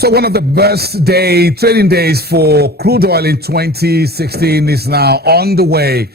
So one of the best trading days for crude oil in 2016 is now on the way.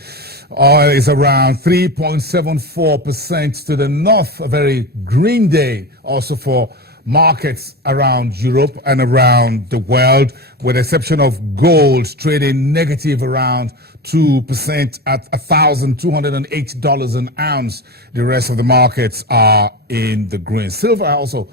Oil is around 3.74% to the north, a very green day also for markets around Europe and around the world, with the exception of gold trading negative around 2% at $1,208 an ounce. The rest of the markets are in the green. Silver also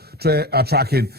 tracking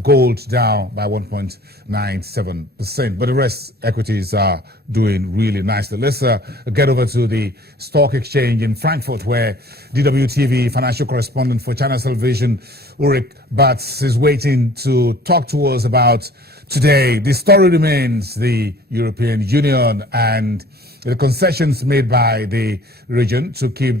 gold down by 1.97%, but the rest equities are doing really nicely. Let's get over to the stock exchange in Frankfurt, where DWTV financial correspondent for Channel Television, Ulrich Batz, is waiting to talk to us about today. The story remains the European Union and the concessions made by the region to keep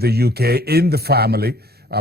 the UK in the family.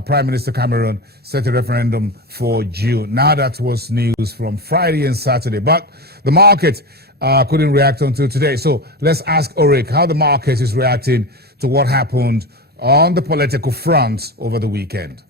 Prime Minister Cameron set a referendum for June. Now that was news from Friday and Saturday, but the market couldn't react until today. So let's ask Ulrich how the market is reacting to what happened on the political front over the weekend.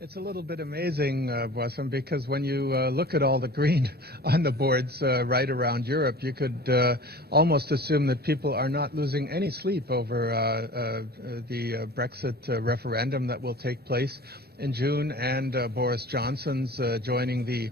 It's a little bit amazing, Boisson, because when you look at all the green on the boards right around Europe, you could almost assume that people are not losing any sleep over the Brexit referendum that will take place in June, and Boris Johnson's joining the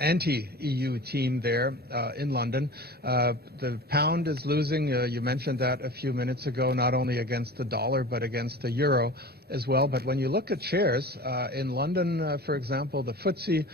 anti-EU team there in London. The pound is losing, you mentioned that a few minutes ago, not only against the dollar but against the euro as well. But when you look at shares in London, for example, the FTSE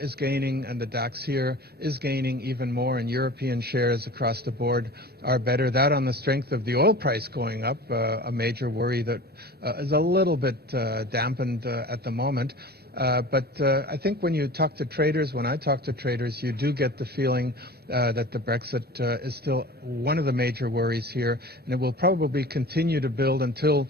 is gaining, and the DAX here is gaining even more, and European shares across the board are better. That on the strength of the oil price going up, a major worry that is a little bit dampened at the moment. But I think when you talk to traders, when I talk to traders, you do get the feeling that the Brexit is still one of the major worries here, and it will probably continue to build until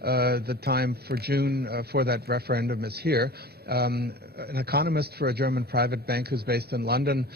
the time for June for that referendum is here. An economist for a German private bank who's based in London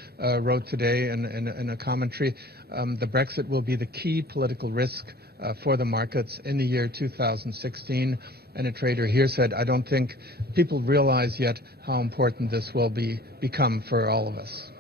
wrote today in a commentary, the Brexit will be the key political risk for the markets in the year 2016. And a trader here said, I don't think people realize yet how important this will become for all of us.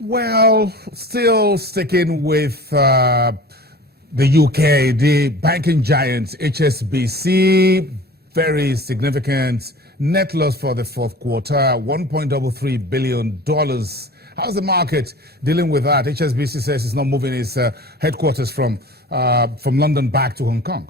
Well, still sticking with the UK, the banking giant HSBC, very significant net loss for the fourth quarter, $1.33 billion. How's the market dealing with that? HSBC says it's not moving its headquarters from London back to Hong Kong.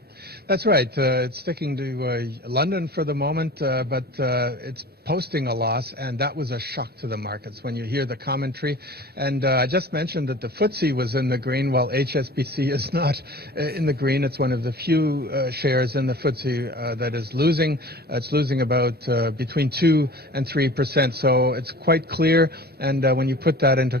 That's right. It's sticking to London for the moment, but it's posting a loss, and that was a shock to the markets when you hear the commentary. And I just mentioned that the FTSE was in the green, while HSBC is not in the green. It's one of the few shares in the FTSE that is losing. It's losing about between 2 and 3%. So it's quite clear. And when you put that into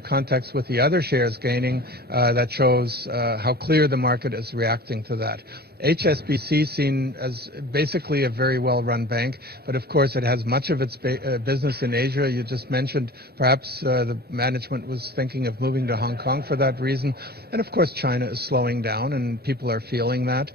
context with the other shares gaining, that shows how clear the market is reacting to that. HSBC seen as basically a very well-run bank, but of course it has much of its business in Asia. You just mentioned perhaps the management was thinking of moving to Hong Kong for that reason. And of course China is slowing down, and people are feeling that.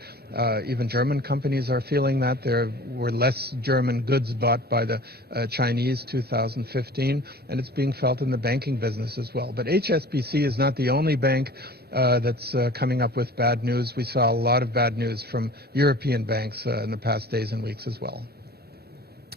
Even German companies are feeling that. There were less German goods bought by the Chinese 2015, and it's being felt in the banking business as well. But HSBC is not the only bank that's coming up with bad news. We saw a lot of bad news from European banks in the past days and weeks as well.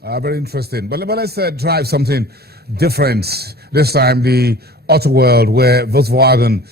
Very interesting. But let's drive something different. This time, the auto world, where Volkswagen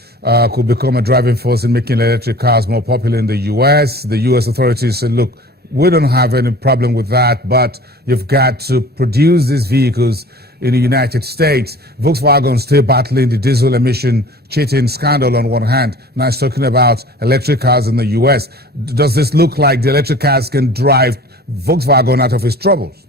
could become a driving force in making electric cars more popular in the U.S. The U.S. authorities said, look, we don't have any problem with that, but you've got to produce these vehicles in the United States. Volkswagen still battling the diesel emission cheating scandal on one hand. Now it's talking about electric cars in the U.S. Does this look like the electric cars can drive Volkswagen out of its troubles?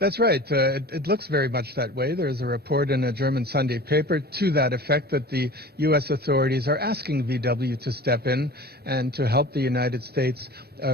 That's right. It looks very much that way. There's a report in a German Sunday paper to that effect that the U.S. authorities are asking VW to step in and to help the United States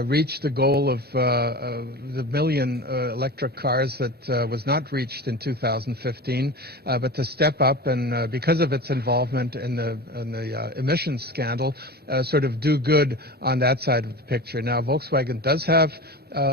reach the goal of the million electric cars that was not reached in 2015, but to step up and, because of its involvement in the emissions scandal, sort of do good on that side of the picture. Now, Volkswagen does have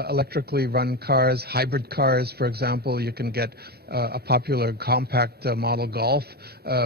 electrically run cars, hybrid cars, for example. You can get a popular compact model Golf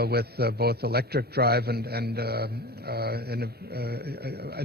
with both electric drive and an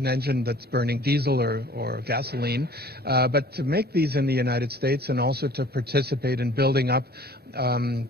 engine that's burning diesel or gasoline. But to make these in the United States and also to participate in building up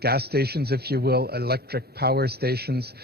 gas stations, if you will, electric power stations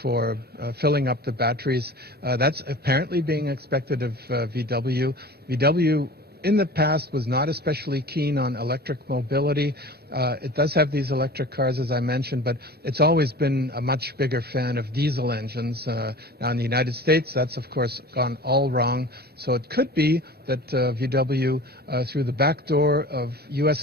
for filling up the batteries, that's apparently being expected of VW. VW in the past was not especially keen on electric mobility. It does have these electric cars, as I mentioned, but it's always been a much bigger fan of diesel engines. Now in the United States, that's of course gone all wrong. So it could be that VW, through the back door of U.S.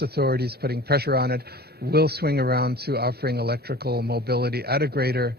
authorities putting pressure on it, will swing around to offering electrical mobility at a greater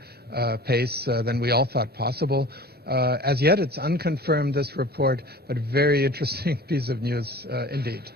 pace than we all thought possible. As yet, it's unconfirmed, this report, but a very interesting piece of news indeed.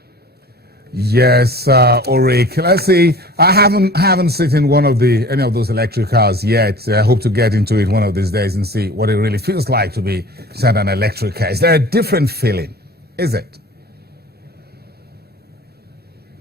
Yes, Ulrich. Let's see. I haven't sat in any of those electric cars yet. I hope to get into it one of these days and see what it really feels like to be inside an electric car. Is there a different feeling? Is it?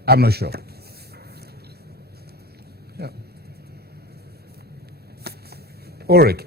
I'm not sure. Yeah. Ulrich.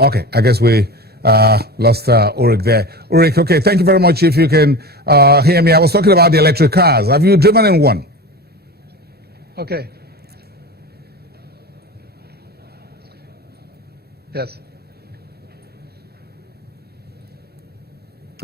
Okay, I guess we lost Ulrich there. Ulrich, okay, thank you very much. If you can hear me, I was talking about the electric cars. Have you driven in one? Okay. Yes.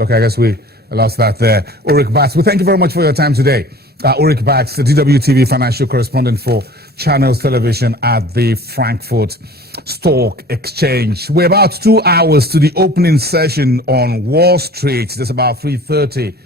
Okay, I guess we lost that there. Ulrich Batz, well, thank you very much for your time today. Ulrich Batz, the DWTV financial correspondent for Channels Television at the Frankfurt Stock Exchange. We're about 2 hours to the opening session on Wall Street. That's about 3:30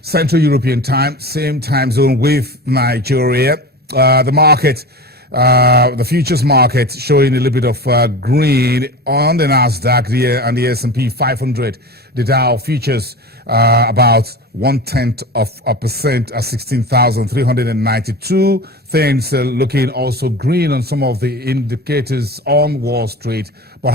Central European time, same time zone with Nigeria. The market, the futures market, showing a little bit of green on the Nasdaq and the S&P 500. The Dow futures about 0.1% at 16,392. Things looking also green on some of the indicators on Wall Street. But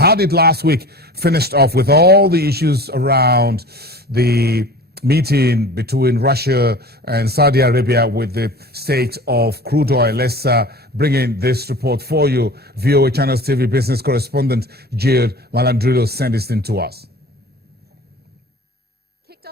how did last week finish off with all the issues around the meeting between Russia and Saudi Arabia with the state of crude oil? Let's bring in this report for you. VOA Channels TV business correspondent Jill Malandrillo sent this in to us.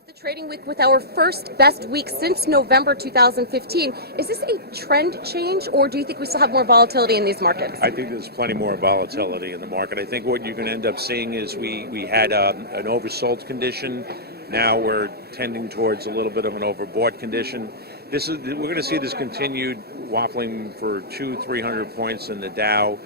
The trading week with our first best week since November 2015. Is this a trend change, or do you think we still have more volatility in these markets? I think there's plenty more volatility in the market. I think what you're going to end up seeing is we had an oversold condition. Now we're tending towards a little bit of an overbought condition. We're going to see this continued waffling for 200-300 points in the Dow,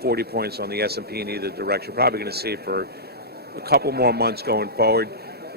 40 points on the S&P in either direction. Probably going to see it for a couple more months going forward.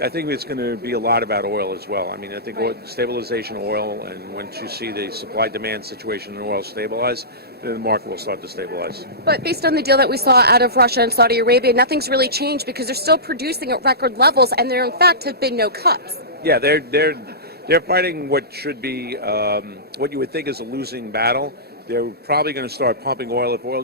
I think it's going to be a lot about oil as well. I mean, I think stabilization of oil, and once you see the supply-demand situation in oil stabilize, then the market will start to stabilize. But based on the deal that we saw out of Russia and Saudi Arabia, nothing's really changed because they're still producing at record levels, and there, in fact, have been no cuts. Yeah, they're fighting what should be what you would think is a losing battle. They're probably going to start pumping oil. If oil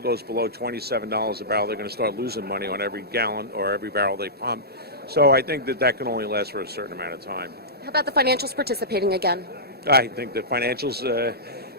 goes below $27 a barrel, they're going to start losing money on every gallon or every barrel they pump. So I think that can only last for a certain amount of time. How about the financials participating again? I think the financials,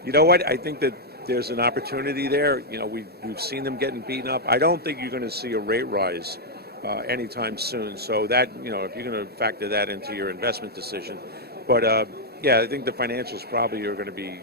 you know what? I think that there's an opportunity there. We've seen them getting beaten up. I don't think you're going to see a rate rise anytime soon. So that, if you're going to factor that into your investment decision. But, I think the financials probably are going to be,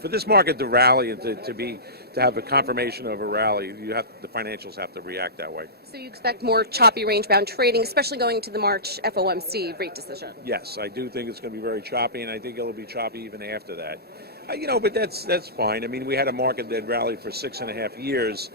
for this market to rally and to have a confirmation of a rally, the financials have to react that way. So you expect more choppy range-bound trading, especially going into the March FOMC rate decision? Yes, I do think it's going to be very choppy, and I think it'll be choppy even after that. But that's fine. I mean, we had a market that rallied for 6.5 years.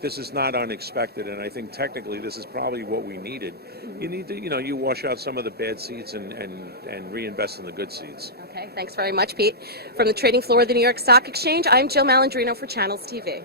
This is not unexpected, and I think technically this is probably what we needed. You need to, you wash out some of the bad seeds and reinvest in the good seeds. Okay, thanks very much, Pete. From the trading floor of the New York Stock Exchange, I'm Jill Malandrino for Channels TV.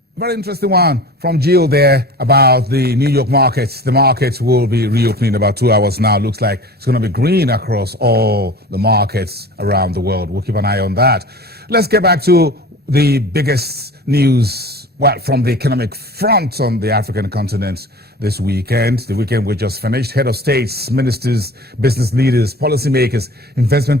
Very interesting one from Jill there about the New York markets. The markets will be reopening in about 2 hours now. Looks like it's going to be green across all the markets around the world. We'll keep an eye on that. Let's get back to the biggest news, from the economic front on the African continent this weekend. The weekend we just finished. Head of states, ministers, business leaders, policymakers, investment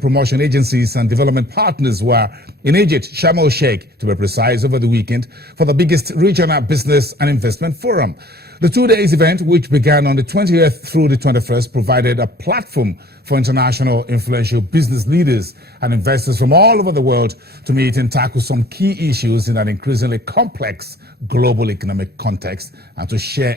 promotion agencies, and development partners were in Egypt, Sharm el-Sheikh, to be precise, over the weekend for the biggest regional business and investment forum. The 2 days event, which began on the 20th through the 21st, provided a platform for international influential business leaders and investors from all over the world to meet and tackle some key issues in an increasingly complex global economic context, and to share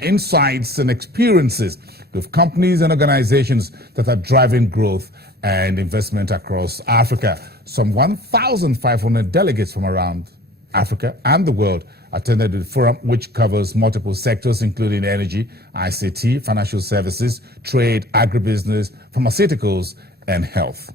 insights and experiences with companies and organizations that are driving growth and investment across Africa. Some 1,500 delegates from around Africa and the world attended the forum, which covers multiple sectors, including energy, ICT, financial services, trade, agribusiness, pharmaceuticals, and health.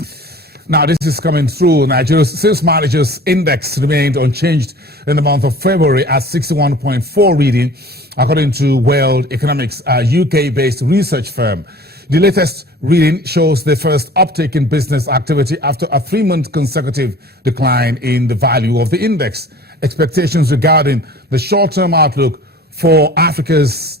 Now, this is coming through. Nigeria's Sales Managers Index remained unchanged in the month of February at 61.4 reading, according to World Economics, a UK-based research firm. The latest reading shows the first uptick in business activity after a 3-month consecutive decline in the value of the index. Expectations regarding the short-term outlook for Africa's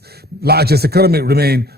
largest economy remain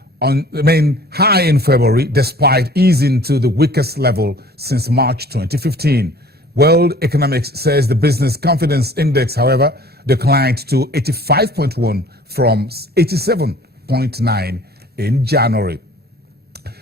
high in February, despite easing to the weakest level since March 2015. World Economics says the business confidence index, however, declined to 85.1 from 87.9 in January.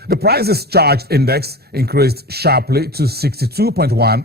The prices charged index increased sharply to 62.1,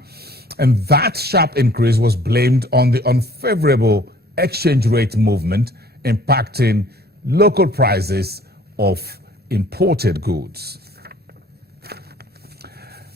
and that sharp increase was blamed on the unfavorable exchange rate movement impacting local prices of imported goods.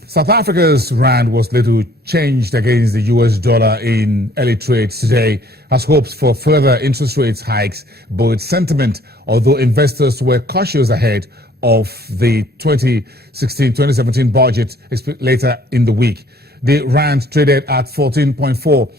South Africa's rand was little changed against the US dollar in early trades today, as hopes for further interest rate hikes buoyed sentiment, although investors were cautious ahead of the 2016-2017 budget later in the week. The rand traded at 14.4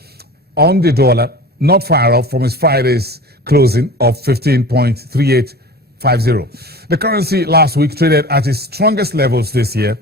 on the dollar, not far off from its Friday's closing of 15.3850. The currency last week traded at its strongest levels this year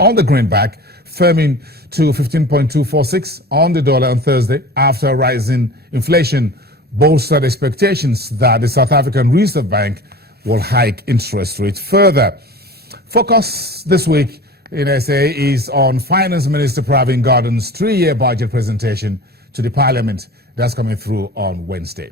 on the greenback, firming to 15.246 on the dollar on Thursday after rising inflation bolstered expectations that the South African Reserve Bank will hike interest rates further. Focus this week in SA is on Finance Minister Pravin Gordhan's 3-year budget presentation to the Parliament. That's coming through on Wednesday.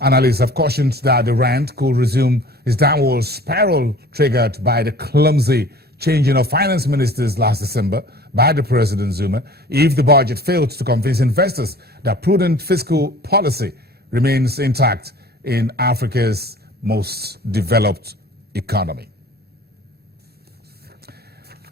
Analysts have cautioned that the rand could resume its downward spiral triggered by the clumsy changing of finance ministers last December by the President Zuma if the budget failed to convince investors that prudent fiscal policy remains intact in Africa's most developed economy.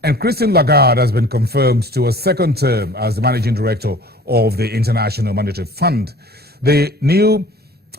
And Christine Lagarde has been confirmed to a second term as the managing director of the International Monetary Fund. The new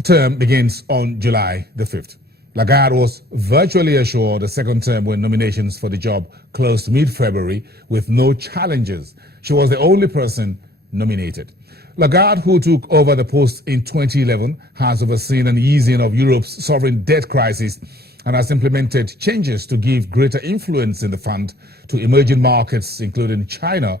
term begins on July the 5th. Lagarde was virtually assured a second term when nominations for the job closed mid-February with no challenges. She was the only person nominated. Lagarde, who took over the post in 2011, has overseen an easing of Europe's sovereign debt crisis and has implemented changes to give greater influence in the fund to emerging markets, including China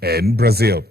and Brazil.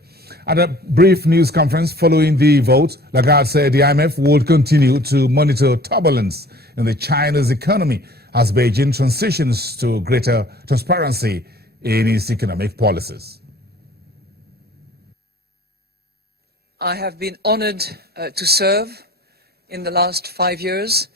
At a brief news conference following the vote, Lagarde said the IMF would continue to monitor turbulence in the China's economy as Beijing transitions to greater transparency in its economic policies. I have been honored to serve in the last 5 years.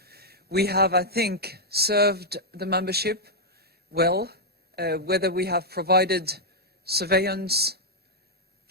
We have, I think, served the membership well, whether we have provided surveillance,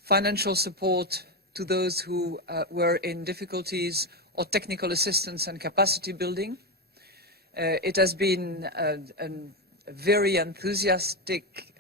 financial support to those who were in difficulties, or technical assistance and capacity building. It has been a very enthusiastic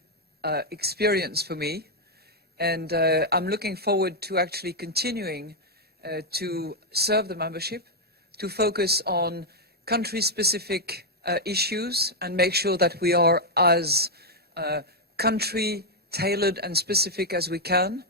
experience for me, and I'm looking forward to actually continuing to serve the membership, to focus on country-specific issues and make sure that we are as country-tailored and specific as we can.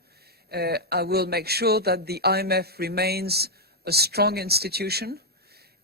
I will make sure that the IMF remains a strong institution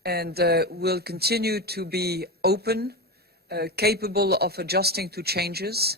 and will continue to be open, capable of adjusting to changes,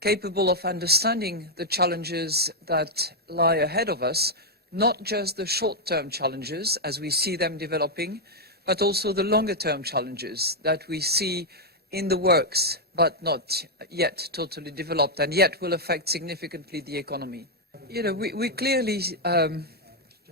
capable of understanding the challenges that lie ahead of us, not just the short-term challenges as we see them developing, but also the longer-term challenges that we see in the works, but not yet totally developed, and yet will affect significantly the economy. You know, we clearly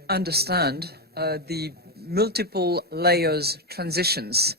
understand the multiple layers transitions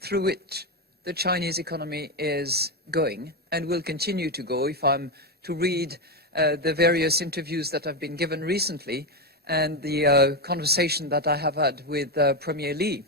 through which the Chinese economy is going and will continue to go. If I'm to read the various interviews that have been given recently and the conversation that I have had with Premier Li.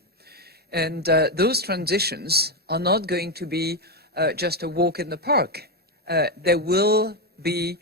And those transitions are not going to be just a walk in the park. There will be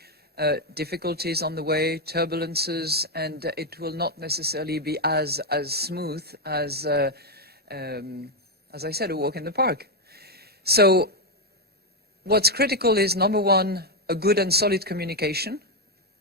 difficulties on the way, turbulences, and it will not necessarily be as smooth as I said, a walk in the park. So what's critical is, number one, a good and solid communication.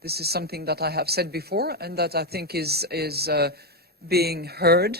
This is something that I have said before and that I think is being heard.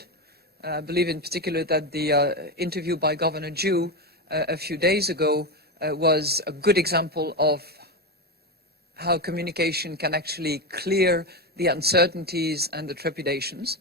I believe in particular that the interview by Governor Zhu a few days ago was a good example of how communication can actually clear the uncertainties and the trepidations.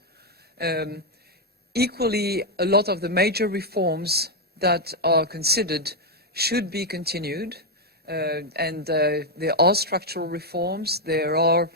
Equally, a lot of the major reforms that are considered should be continued, and there are structural reforms, there are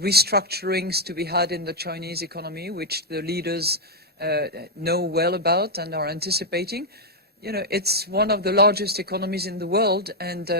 restructurings to be had in the Chinese economy, which the leaders know well about and are anticipating. You know, it's one of the largest economies in the world, and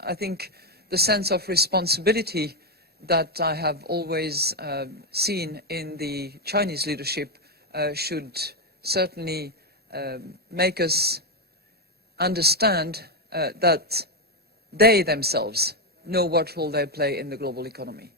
I think the sense of responsibility that I have always seen in the Chinese leadership should certainly make us understand that they themselves know what role they play in the global economy.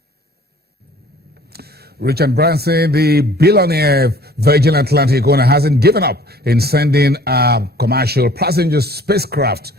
Richard Branson, the billionaire Virgin Atlantic owner, hasn't given up in sending a commercial passenger spacecraft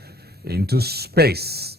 into space.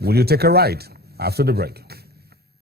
Will you take a ride after the break?